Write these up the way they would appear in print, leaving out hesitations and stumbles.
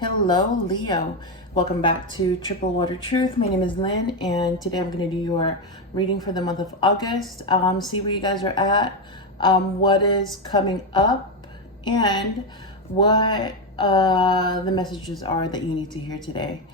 Hello, Leo. Welcome back to Triple Water Truth. My name is Lynn, and today I'm going to do your reading for the month of August. See where you guys are at, what is coming up, and what the messages are that you need to hear today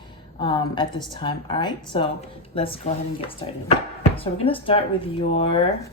at this time. All right, so let's go ahead and get started. So we're going to start with your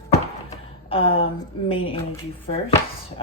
main energy first,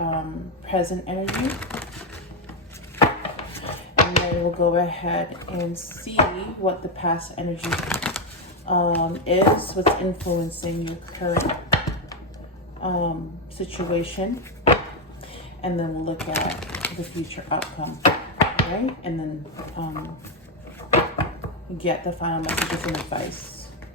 present energy. And then we'll go ahead and see what the past energy is, what's influencing your current situation. And then we'll look at the future outcome, right? And then get the final messages and advice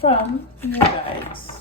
from you guys.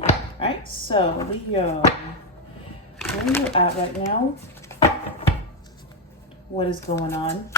All right, so Leo, where are you at right now? What is going on?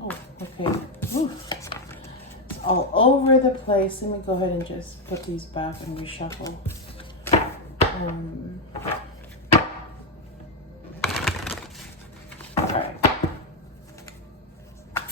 Oh, okay. Oof. It's all over the place. Let me go ahead and just put these back and reshuffle. All right. All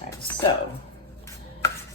right, so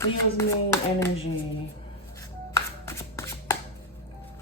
Leo's main energy.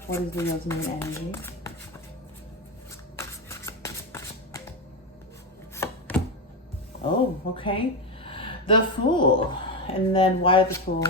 What is Leo's main energy? Oh, okay. The Fool. And then why the Fool?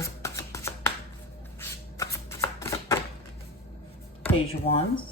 Page of Wands.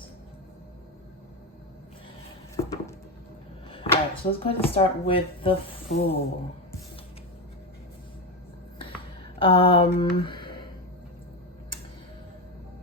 Alright, so let's go ahead and start with the Fool.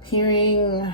Hearing,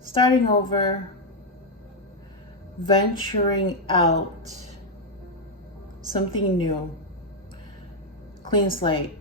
starting over, venturing out, something new, clean slate,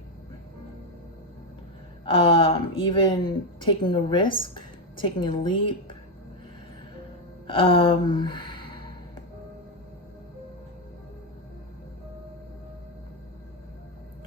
even taking a risk, taking a leap,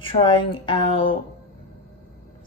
trying out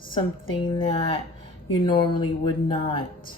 something that you normally would not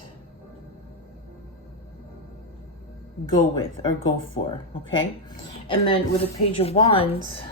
go with or go for, okay? And then with the Page of Wands,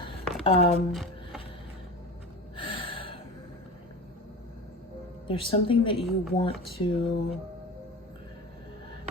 there's something that you want to,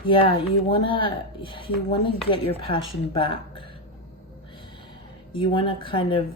you wanna get your passion back. You want to kind of,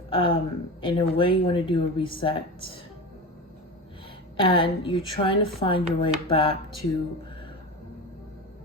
in a way, you want to do a reset. And you're trying to find your way back to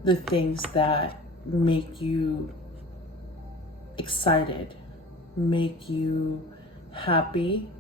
the things that make you excited, make you happy.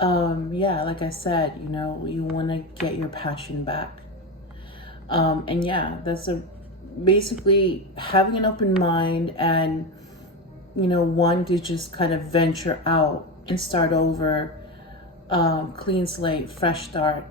Like I said, you want to get your passion back. And that's basically having an open mind and one to just kind of venture out and start over, clean slate, fresh start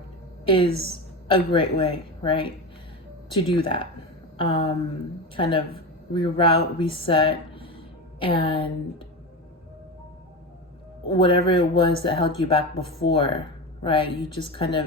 is a great way, right, to do that. Kind of reroute, reset, and whatever it was that held you back before, right, you just kind of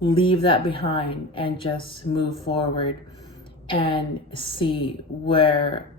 leave that behind and just move forward and see where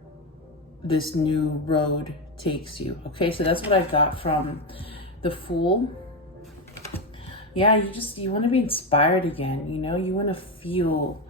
this new road takes you. Okay, so that's what I got from the Fool. You want to be inspired again. You want to feel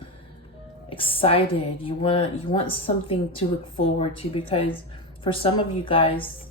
excited. You want something to look forward to, because for some of you guys,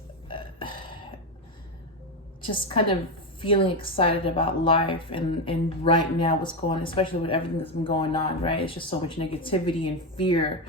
just kind of feeling excited about life and right now what's going on, especially with everything that's been going on, right? It's just so much negativity and fear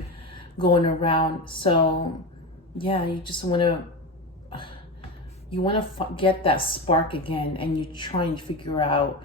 going around. So you just want to get that spark again, and you try and figure out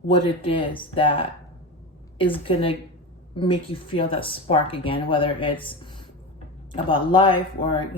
what it is that is gonna make you feel that spark again, whether it's about life or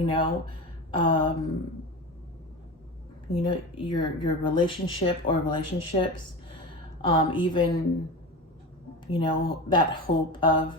your relationship or relationships, even that hope of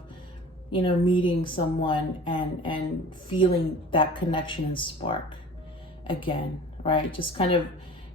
meeting someone and feeling that connection and spark again, right? Just kind of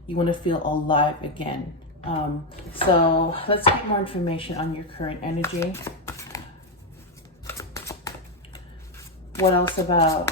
You want to feel alive again. So let's get more information on your current energy. What else about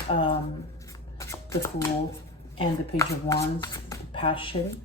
the Fool and the Page of Wands, the Passion?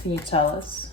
Can you tell us?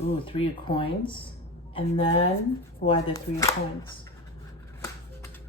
Ooh, 3 of Coins. And then, why the 3 of Coins?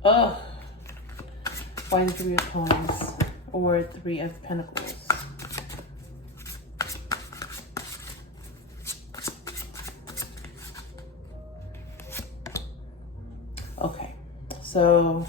Oh, why the 3 of Coins? Or 3 of Pentacles? Okay, so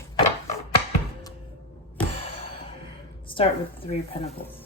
start with 3 of Pentacles.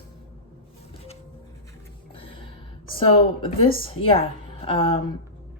So this, yeah,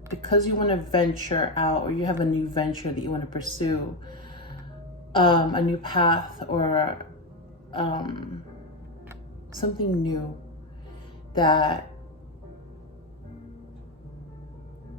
because you want to venture out, or you have a new venture that you want to pursue, a new path, or something new that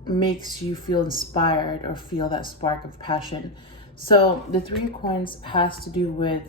makes you feel inspired or feel that spark of passion. So the 3 of Coins has to do with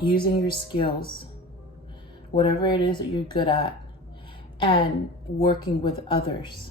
using your skills, whatever it is that you're good at, and working with others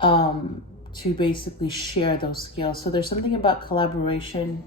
to basically share those skills. So there's something about collaboration.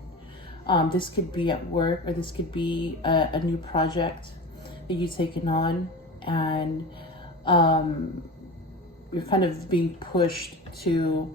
This could be at work, or this could be a new project that you've taken on, and you're kind of being pushed to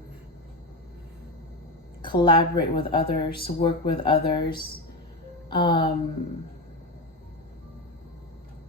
collaborate with others, to work with others,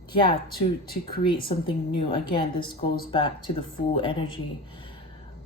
yeah, to create something new. Again, this goes back to the Fool energy,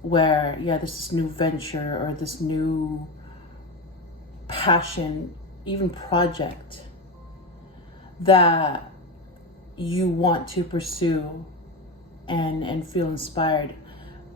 where, yeah, there's this new venture, or this new passion, even project that you want to pursue and feel inspired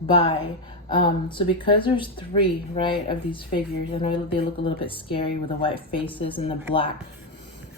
by. So because there's 3, right, of these figures, I know they look a little bit scary with the white faces and the black,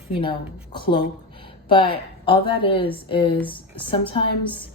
you know, cloak, but all that is sometimes,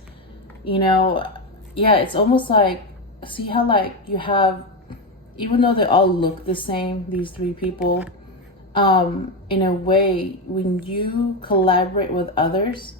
you know, yeah, it's almost like, see how like you have, even though they all look the same, these 3 people, in a way, when you collaborate with others,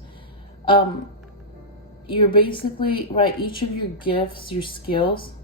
you're basically, right, each of your gifts, your skills,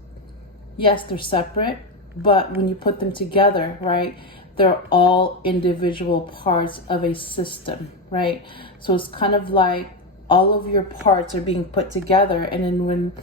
yes, they're separate, but when you put them together, right, they're all individual parts of a system, right? So it's kind of like all of your parts are being put together, and then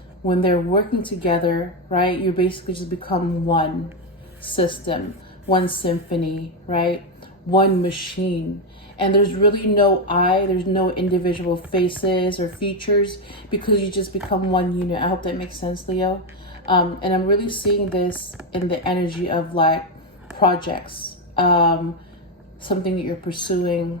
when they're working together, right, you basically just become one system, one symphony, right? One machine. And there's really no there's no individual faces or features, because you just become one unit. I hope that makes sense, Leo. And I'm really seeing this in the energy of like projects, something that you're pursuing,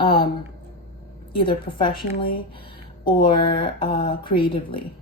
either professionally or creatively.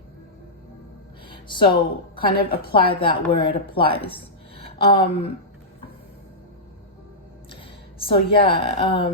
So kind of apply that where it applies. So yeah,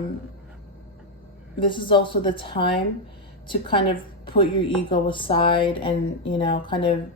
this is also the time to kind of put your ego aside and, you know, kind of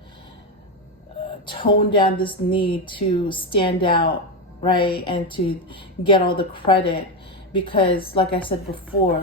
tone down this need to stand out, right? And to get all the credit. Because like I said before,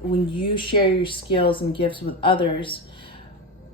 when you share your skills and gifts with others,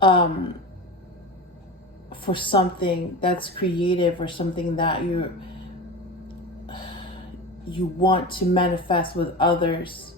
for something that's creative, or something that you want to manifest with others,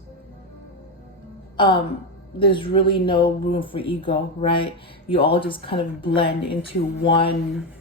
there's really no room for ego, right? You all just kind of blend into one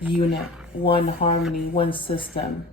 unit, one harmony, one system.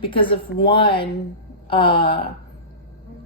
Because if one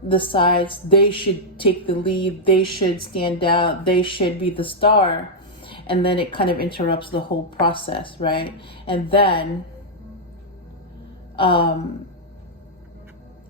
decides they should take the lead, they should stand out, they should be the star, and then it kind of interrupts the whole process, right? And then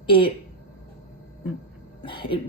it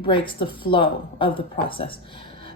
breaks the flow of the process.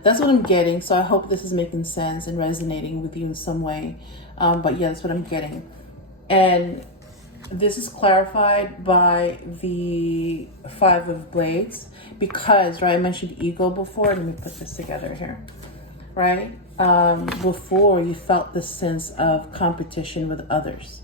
That's what I'm getting. So I hope this is making sense and resonating with you in some way. But yeah, that's what I'm getting. And this is clarified by the 5 of Blades, because, right, I mentioned ego before. Let me put this together here, right? Before, you felt the sense of competition with others,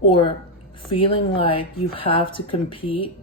or feeling like you have to compete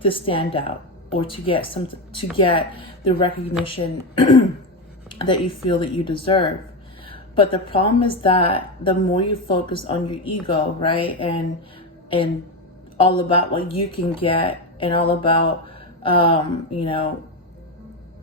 to stand out, or to get the recognition that you feel that you deserve. But the problem is that the more you focus on your ego, right, and all about what you can get, and all about you know,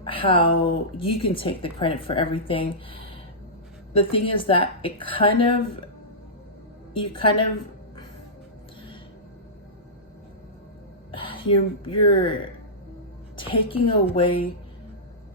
how you can take the credit for everything, the thing is that you kind of you're taking away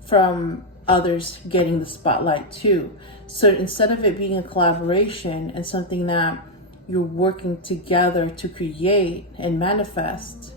from others getting the spotlight too. So instead of it being a collaboration and something that you're working together to create and manifest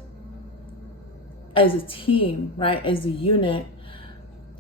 as a team, right, as a unit,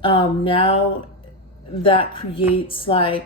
now that creates like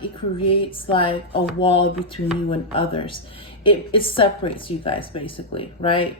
it creates like a wall between you and others. It separates you guys, basically, right?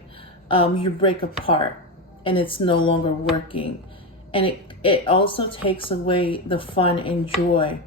You break apart and it's no longer working. And it also takes away the fun and joy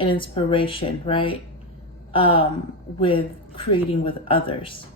and inspiration, right? With creating with others.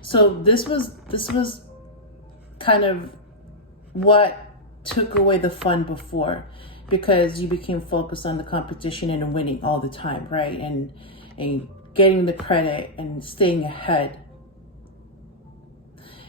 So this was kind of what took away the fun before, because you became focused on the competition and winning all the time, right? And getting the credit and staying ahead.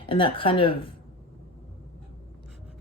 And that kind of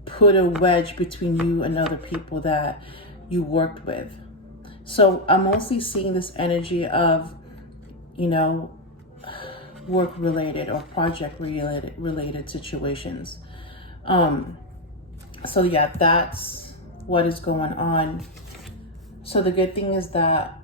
put a wedge between you and other people that you worked with. So I'm mostly seeing this energy of, you know, work related or project related situations. So yeah, that's what is going on. So the good thing is that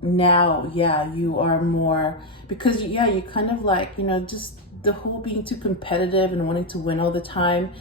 now, yeah, you are more, because yeah, you kind of like, you know, just the whole being too competitive and wanting to win all the time,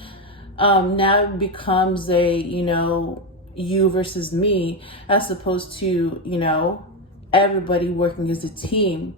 now it becomes a, you know, you versus me, as opposed to, you know, everybody working as a team,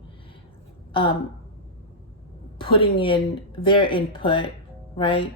putting in their input, right?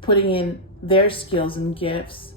Putting in their skills and gifts,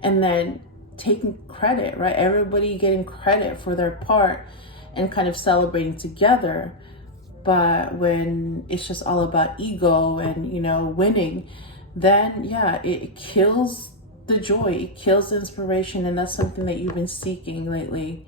and then taking credit, right? Everybody getting credit for their part and kind of celebrating together. But when it's just all about ego and, you know, winning, then yeah, it kills the joy, it kills the inspiration. And that's something that you've been seeking lately,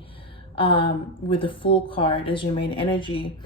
with the Fool card as your main energy,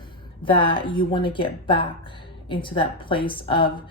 that you want to get back into that place of,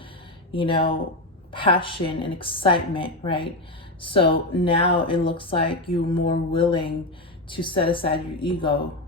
you know, passion and excitement, right? So now it looks like you're more willing to set aside your ego,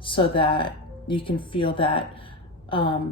so that you can feel that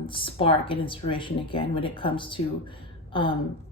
spark and inspiration again when it comes to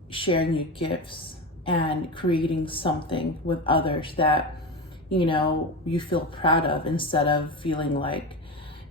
sharing your gifts and creating something with others that, you know, you feel proud of, instead of feeling like,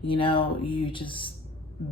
you know, you just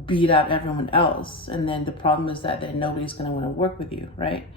beat out everyone else. And then the problem is that then nobody's going to want to work with you, right?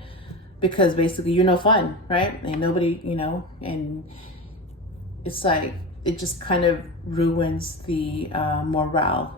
Because basically you're no fun, right? And nobody, you know, and it's like, it just kind of ruins the morale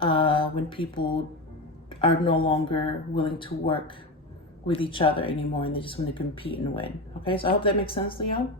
when people are no longer willing to work with each other anymore, and they just want to compete and win. Okay, so I hope that makes sense, Leo.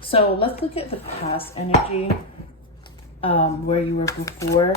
So let's look at the past energy, where you were before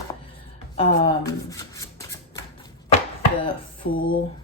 the Fool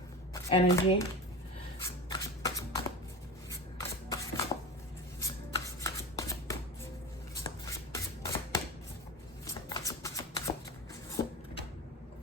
energy.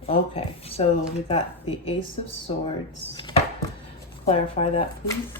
Okay, so we got the Ace of Swords. Clarify that, please.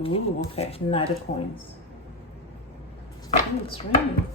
Ooh, okay, Knight of Coins. Oh, it's raining.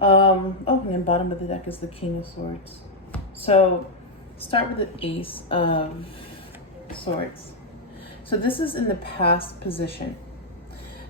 Oh, and then bottom of the deck is the King of Swords. So start with the Ace of Swords. So this is in the past position.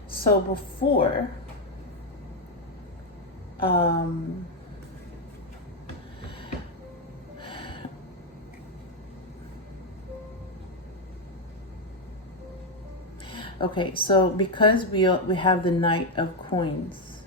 So before, okay, so because we have the Knight of Coins,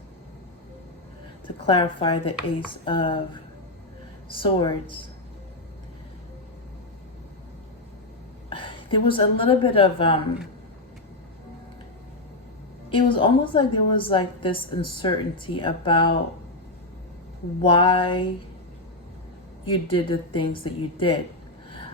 to clarify the Ace of Swords. There was a little bit of it was almost like there was like this uncertainty about why you did the things that you did.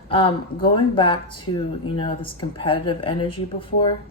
Going back to, you know, this competitive energy before,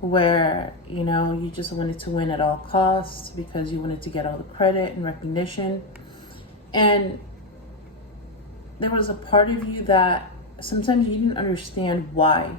where, you know, you just wanted to win at all costs because you wanted to get all the credit and recognition. And there was a part of you that sometimes you didn't understand why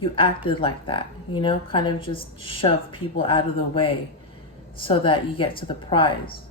you acted like that, you know, kind of just shove people out of the way so that you get to the prize.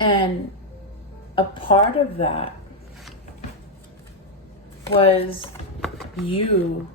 And a part of that was you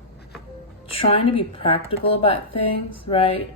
trying to be practical about things, right?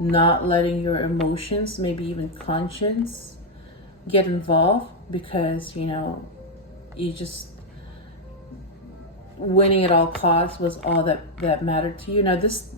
Not letting your emotions, maybe even conscience, get involved because, you know, you just winning at all costs was all that mattered to you. Now this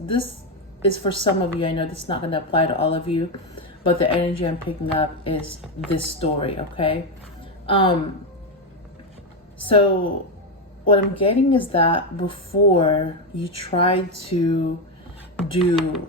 is for some of you. I know this is not going to apply to all of you, but the energy I'm picking up is this story, okay? So what I'm getting is that before you tried to do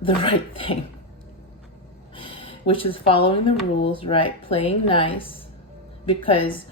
the right thing, which is following the rules, right? Playing nice, because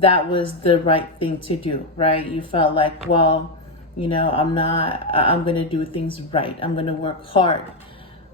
that was the right thing to do, right? You felt like, well, you know, I'm going to do things right. I'm going to work hard.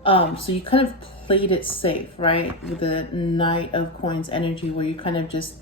So you kind of played it safe, right? With the Knight of Coins energy, where you kind of just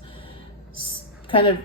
kind of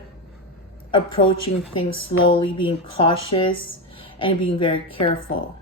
approaching things slowly, being cautious and being very careful.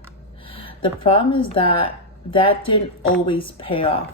The problem is that didn't always pay off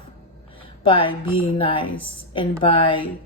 by being nice and by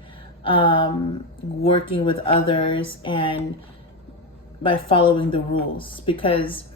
working with others and by following the rules, because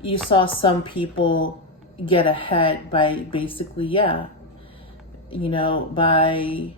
you saw some people get ahead by basically, you know, by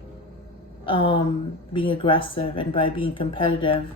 being aggressive and by being competitive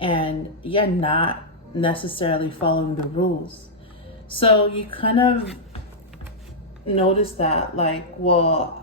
and not necessarily following the rules. So you kind of notice that, like, well,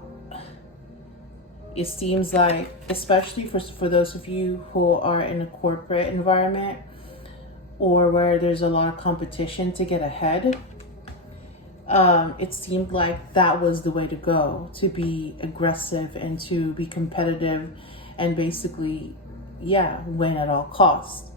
it seems like, especially for those of you who are in a corporate environment or where there's a lot of competition to get ahead, it seemed like that was the way to go, to be aggressive and to be competitive and basically, win at all costs.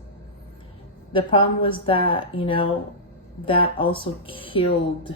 The problem was that, you know, that also killed,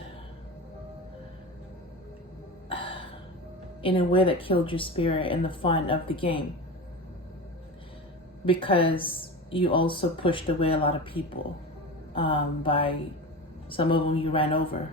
in a way that killed your spirit and the fun of the game, because you also pushed away a lot of people, by some of them you ran over,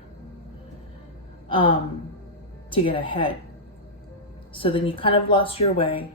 to get ahead. So then you kind of lost your way,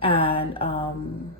and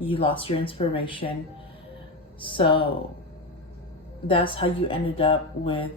you lost your inspiration. So that's how you ended up with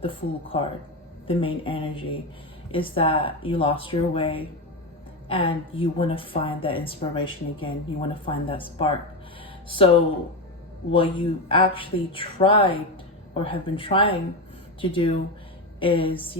the Fool card. The main energy is that you lost your way and you want to find that inspiration again. You want to find that spark. So what you actually tried or have been trying to do is,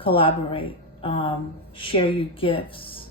collaborate, share your gifts,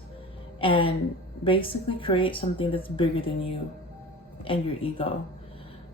and basically create something that's bigger than you and your ego.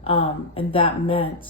And that meant,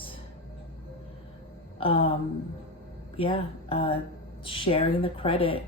sharing the credit,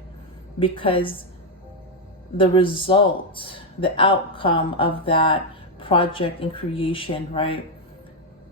because the result, the outcome of that project and creation, right,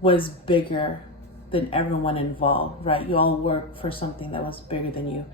was bigger than everyone involved, right? You all worked for something that was bigger than you.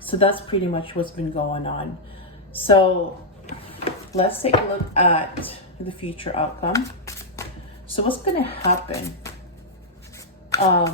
So that's pretty much what's been going on. So let's take a look at the future outcome. So what's going to happen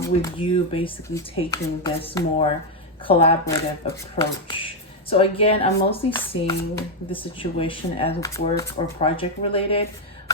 with you basically taking this more collaborative approach? So again, I'm mostly seeing the situation as work or project related.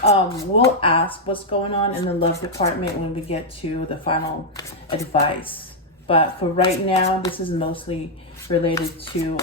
We'll ask what's going on in the love department when we get to the final advice. But for right now, this is mostly related to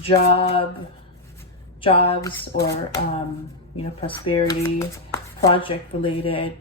jobs or prosperity, project related,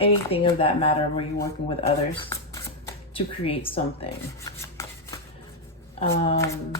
anything of that matter where you're working with others to create something. And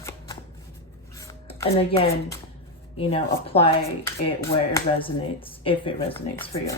again, you know, apply it where it resonates, if it resonates for you.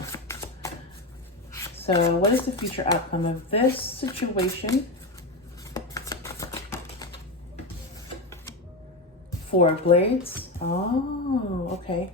So what is the future outcome of this situation? Four of Blades. Oh, okay.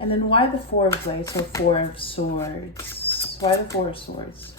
And then why the Four of Blades or Four of Swords? Why the Four of Swords?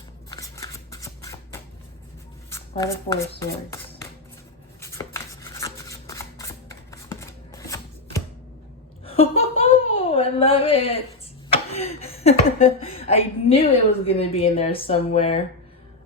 Why the Four of Swords? Oh, I love it. I knew it was going to be in there somewhere.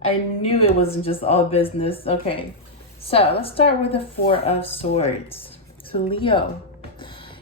I knew it wasn't just all business. Okay, so let's start with the Four of Swords. So Leo,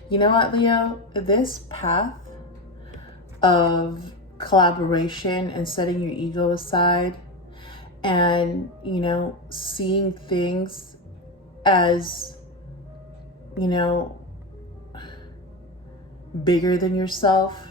you know what, Leo? This path of collaboration and setting your ego aside and, you know, seeing things as, you know, bigger than yourself,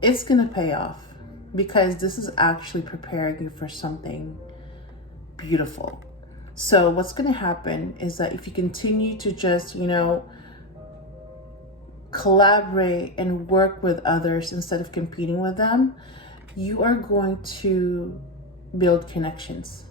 it's gonna pay off, because this is actually preparing you for something beautiful. So what's gonna happen is that if you continue to just, you know, collaborate and work with others instead of competing with them, you are going to build connections,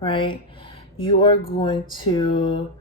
right? You are going to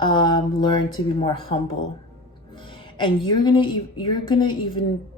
learn to be more humble, and you're gonna be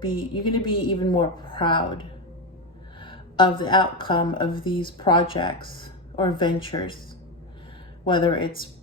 even more proud of the outcome of these projects or ventures, whether it's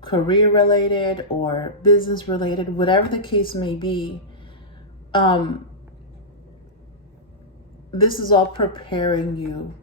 career related or business related, whatever the case may be. This is all preparing you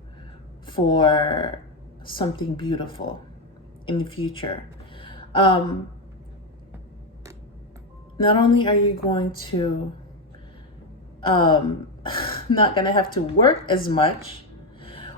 for something beautiful in the future. Not only are you going to not gonna have to work as much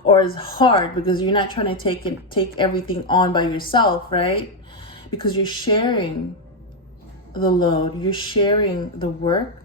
or as hard, because you're not trying to take everything on by yourself, right? Because you're sharing the load, you're sharing the work,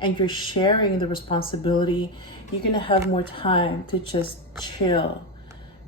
and you're sharing the responsibility. You're gonna have more time to just chill,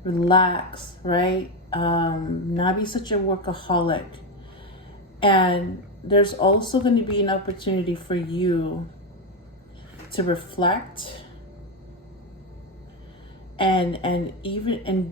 relax, right? Not be such a workaholic. And there's also going to be an opportunity for you to reflect and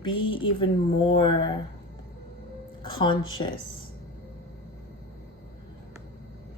be even more conscious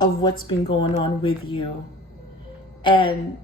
of what's been going on with you. And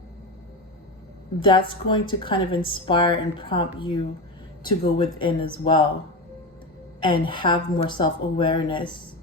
that's going to kind of inspire and prompt you to go within as well and have more self-awareness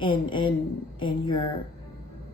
in your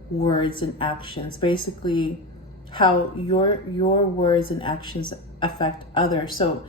words and actions. Basically, how your words and actions affect others. So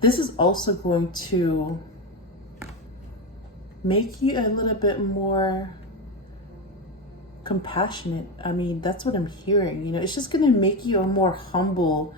this is also going to make you a little bit more compassionate. I mean, that's what I'm hearing. You know, it's just going to make you a more humble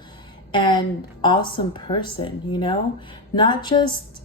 and awesome person, you know, not just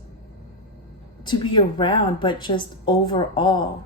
to be around, but just overall.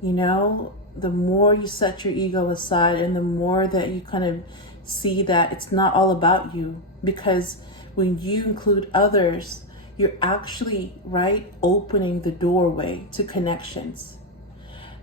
You know, the more you set your ego aside and the more that you kind of see that it's not all about you, because when you include others, you're actually, right, opening the doorway to connections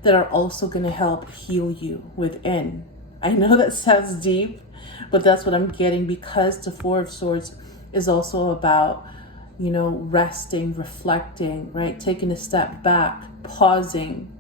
that are also going to help heal you within. I know that sounds deep, but that's what I'm getting, because the Four of Swords is also about, you know, resting, reflecting, right? Taking a step back, pausing,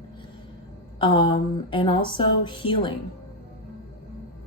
and also healing,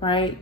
right?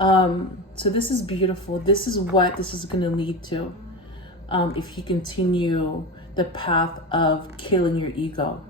So this is beautiful. This is what this is going to lead to if you continue the path of killing your ego.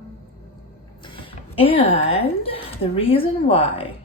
And the reason why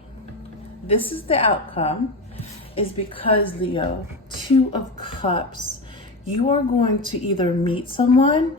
this is the outcome is because, Leo, Two of Cups, you are going to either meet someone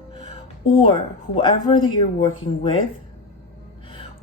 or whoever that you're working with,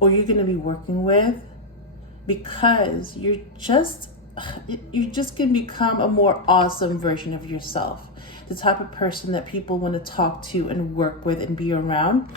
or you're going to be working with, because you're just going to become a more awesome version of yourself. The type of person that people want to talk to and work with and be around.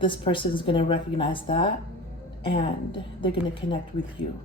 This person is going to recognize that, and they're going to connect with you.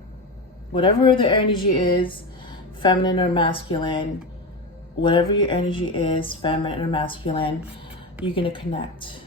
Whatever the energy is, feminine or masculine, whatever your energy is, feminine or masculine, you're going to connect.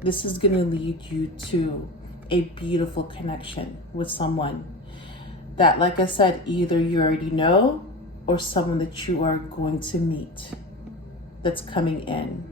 This is going to lead you to a beautiful connection with someone that, like I said, either you already know or someone that you are going to meet that's coming in.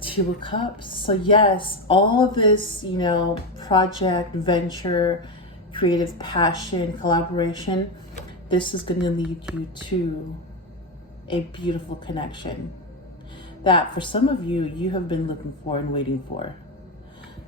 Two of Cups. So yes, all of this, you know, project, venture, creative passion, collaboration, this is going to lead you to a beautiful connection that for some of you, you have been looking for and waiting for.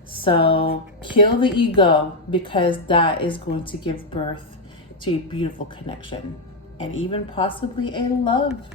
So kill the ego, because that is going to give birth to a beautiful connection and even possibly a love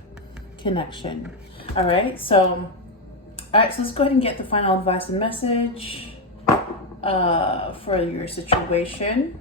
connection. All right, so let's go ahead and get the final advice and message for your situation.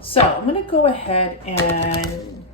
So I'm going to go ahead and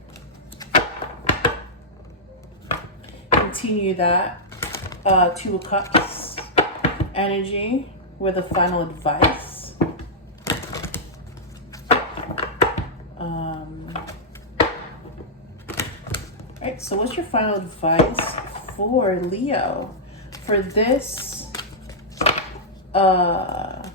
continue that Two of Cups energy with a final advice. Alright, so what's your final advice for Leo for this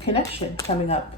connection coming up?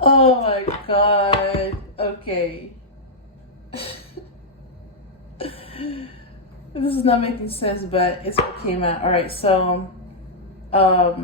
Oh my God. Okay. This is not making sense, but it's what came out. All right, so, all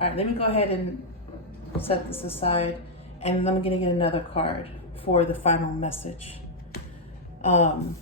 right, let me go ahead and set this aside, and I'm gonna get another card for the final message. All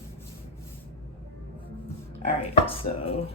right, so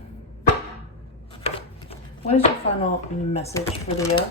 what is your final message for Leo?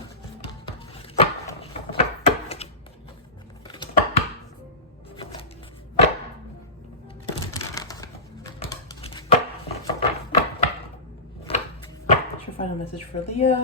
Final message for Leo.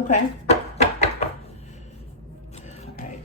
Okay. All right.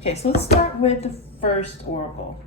Okay, so let's start with the first oracle.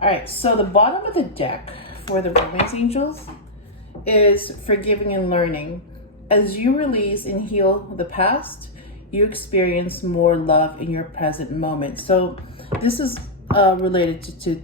All right, so the bottom of the deck for the romance angels is forgiving and learning. As you release and heal the past, you experience more love in your present moment. So this is related to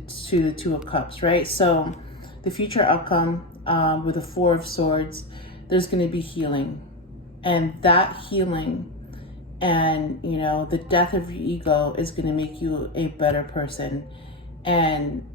the Two of Cups, right? So the future outcome with the Four of Swords, there's going to be healing, and that healing and, you know, the death of your ego is going to make you a better person and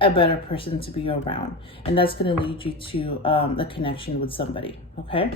a better person to be around, and that's going to lead you to a connection with somebody. Okay.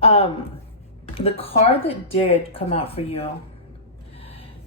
The card that did come out for you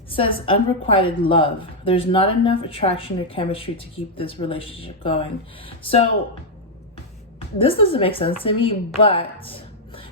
says unrequited love. There's not enough attraction or chemistry to keep this relationship going. So this doesn't make sense to me, but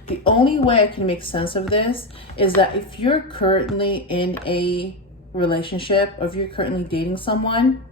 the only way I can make sense of this is that if you're currently in a relationship, or if you're currently dating someone,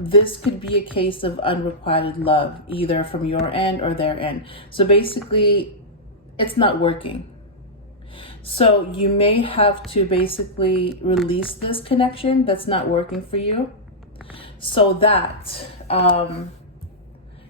this could be a case of unrequited love, either from your end or their end. So basically, it's not working. So you may have to basically release this connection that's not working for you, so that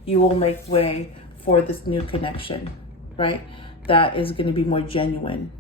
you will make way for this new connection, right? That is going to be more genuine,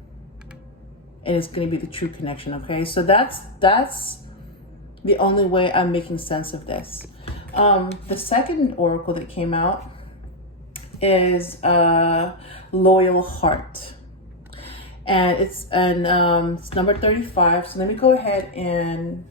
and it's going to be the true connection. Okay, so that's the only way I'm making sense of this. The second oracle that came out is Loyal Heart, and it's number 35. So let me go ahead and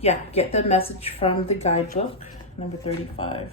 get the message from the guidebook. Number 35.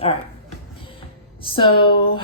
All right. So,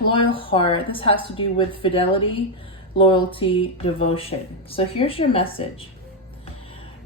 Loyal Heart, this has to do with fidelity, loyalty, devotion. So here's your message.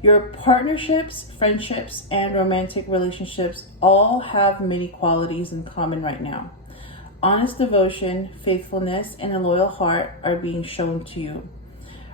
Your partnerships, friendships, and romantic relationships all have many qualities in common right now. Honest devotion, faithfulness, and a loyal heart are being shown to you.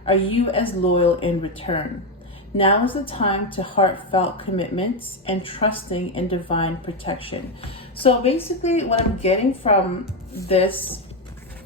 Are you as loyal in return? Now is the time to heartfelt commitments and trusting in divine protection. So basically what I'm getting from this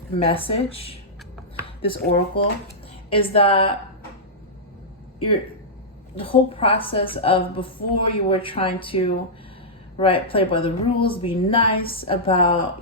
message, this oracle, is that the whole process of before you were trying to play by the rules, be nice about,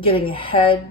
getting ahead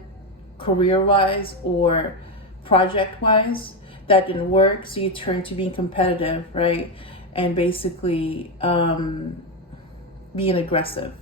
career-wise or project-wise, that didn't work. So you turned to being competitive, right? And basically being aggressive.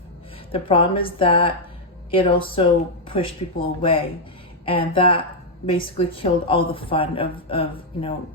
The problem is that it also pushed people away, and that basically killed all the fun of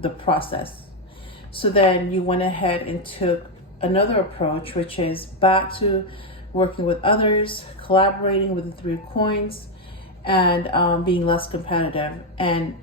the process. So then you went ahead and took another approach, which is back to working with others, collaborating with the Three of Coins, and being less competitive. And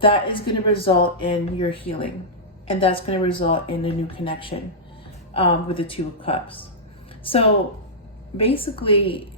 that is going to result in your healing, and that's going to result in a new connection with the Two of Cups. So basically,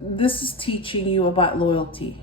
this is teaching you about loyalty,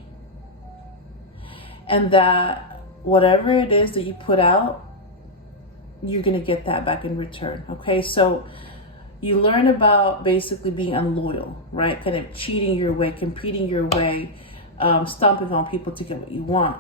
and that whatever it is that you put out, you're going to get that back in return. Okay, so you learn about basically being unloyal, right? Kind of cheating your way, competing your way, stomping on people to get what you want,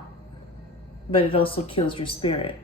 but it also kills your spirit.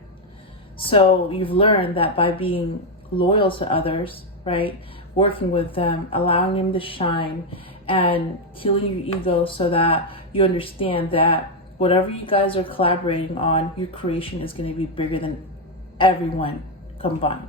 So you've learned that by being loyal to others, right, working with them, allowing them to shine, and killing your ego, so that you understand that whatever you guys are collaborating on, your creation is going to be bigger than everyone combined.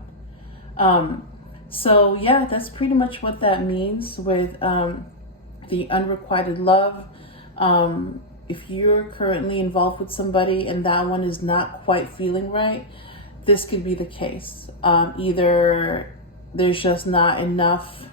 So yeah, that's pretty much what that means with the unrequited love. If you're currently involved with somebody and that one is not quite feeling right, this could be the case. Either there's just not enough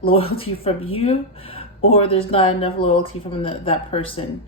loyalty from you, or there's not enough loyalty from that person,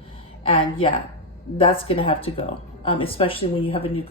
and yeah, that's gonna have to go. Especially when you have a new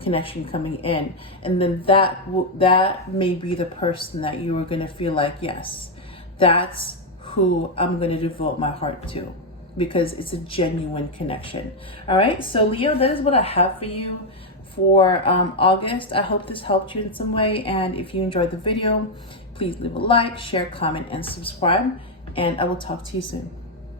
connection coming in, and then that may be the person that you are gonna feel like, yes, that's who I'm gonna devote my heart to, because it's a genuine connection. All right, so Leo, that is what I have for you for August. I hope this helped you in some way, and if you enjoyed the video, please leave a like, share, comment, and subscribe, and I will talk to you soon.